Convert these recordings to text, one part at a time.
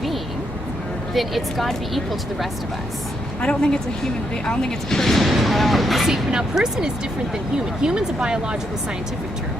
human being, then it's got to be equal to the rest of us. I don't think it's a human being. I don't think it's a person. See, now person is different than human. Human's a biological scientific term.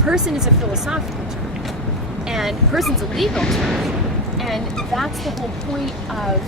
Person is a philosophical term. And person's a legal term. And that's the whole point of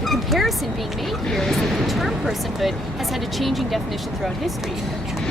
the comparison being made here, is that the term personhood has had a changing definition throughout history.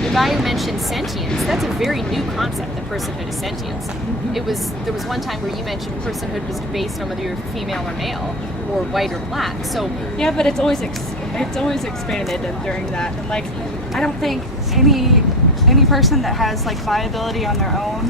The guy who mentioned sentience, that's a very new concept, that personhood is sentience. There was one time where you mentioned personhood was based on whether you're female or male, or white or black. So yeah, but it's always expanded during that. And like, I don't think any person that has like viability on their own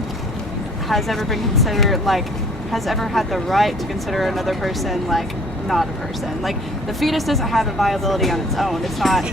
has ever been considered, like, has ever had the right to consider another person like not a person. Like, the fetus doesn't have a viability on its own. It's not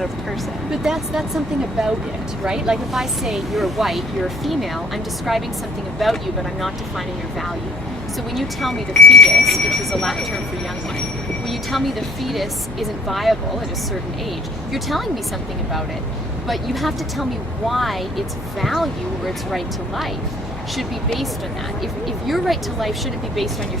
a person. But that's something about it, right? Like, if I say you're white, you're a female, I'm describing something about you, but I'm not defining your value. So when you tell me the fetus, which is a Latin term for young one, when you tell me the fetus isn't viable at a certain age, you're telling me something about it. But you have to tell me why its value or its right to life should be based on that. If your right to life shouldn't be based on your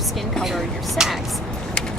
skin color or your sex,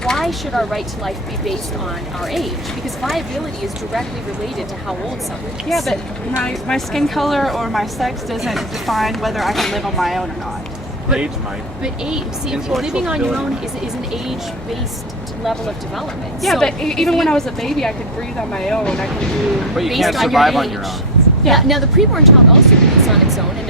why should our right to life be based on our age? Because viability is directly related to how old someone is. Yeah, but my skin color or my sex doesn't define whether I can live on my own or not. Age might. But age, see, if living on your own is an age-based level of development. Yeah, so but even when I was a baby, I could breathe on my own. I could do. But you based can't on survive your on your age. own. Yeah. Now the preborn child also breathes on its own and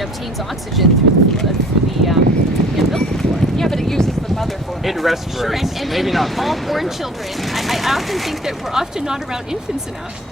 obtains oxygen through the umbilical cord. Yeah, but it uses the mother for that. It respirates. Sure, and maybe not. all born children. I often think that we're often not around infants enough.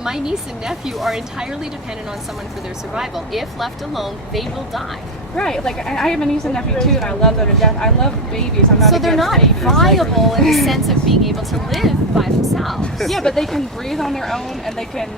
My niece and nephew are entirely dependent on someone for their survival. If left alone, they will die. Right, like I have a niece and nephew too, and I love them to death. I love babies. I'm not. So they're against not babies. viable in the sense of being able to live by themselves. Yeah, but they can breathe on their own, and they can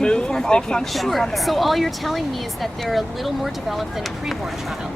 move, perform all they can- functions Sure. on their So own. all you're telling me is that they're a little more developed than a preborn child,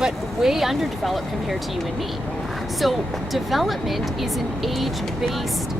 but way underdeveloped compared to you and me. So development is an age-based.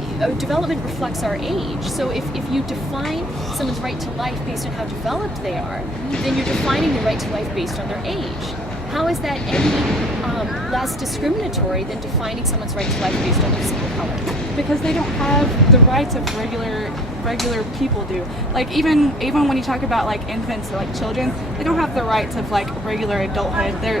Development reflects our age. So if you define someone's right to life based on how developed they are, then you're defining the right to life based on their age. How is that any less discriminatory than defining someone's right to life based on their skin color? Because they don't have the rights of regular people do. Like even when you talk about like infants or like children, they don't have the rights of like regular adulthood. Their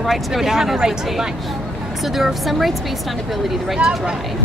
right to go They down have a is right with to age. life. So there are some rights based on ability, the right to drive,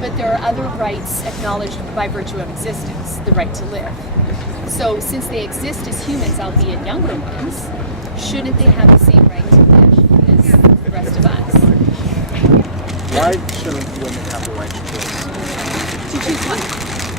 but there are other rights acknowledged by virtue of existence, the right to live. So since they exist as humans, albeit younger ones, shouldn't they have the same right to live as the rest of us? Why shouldn't women have the right to choose? To choose what?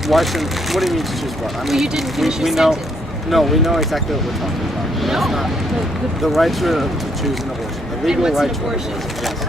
Why shouldn't? What do you mean to choose what? I mean, Well, you didn't finish your we know. sentence. No, we know exactly what we're talking about. But No. that's not the right to choose an abortion. The legal what's an right to abortion? Yes.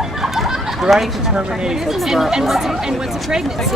The right to terminate. And what's a pregnancy?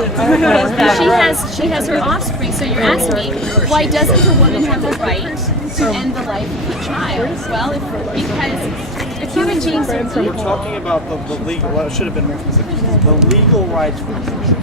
She has her offspring. So you're asking me, why doesn't a woman have the right to end the life of her child? Well, because human beings are So we're evil. talking about the legal. Well, it should have been more specific. The legal right to abortion.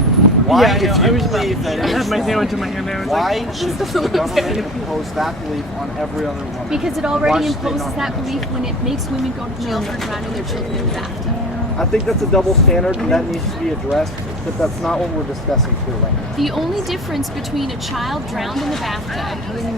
Why, if you believe that I it's had my wrong, sandwich in my hand. I was why should the government impose that belief on every other woman? Because it Why already should they imposes not? that belief when it makes women go to jail for drowning their children in the bathtub. I think that's a double standard and that needs to be addressed, but that's not what we're discussing here right now. The only difference between a child drowned in the bathtub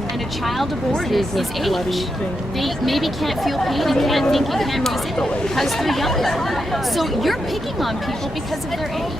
and a child aborted is age. They maybe can't feel pain and can't think and can't reason because they're younger. So you're picking on people because of their age.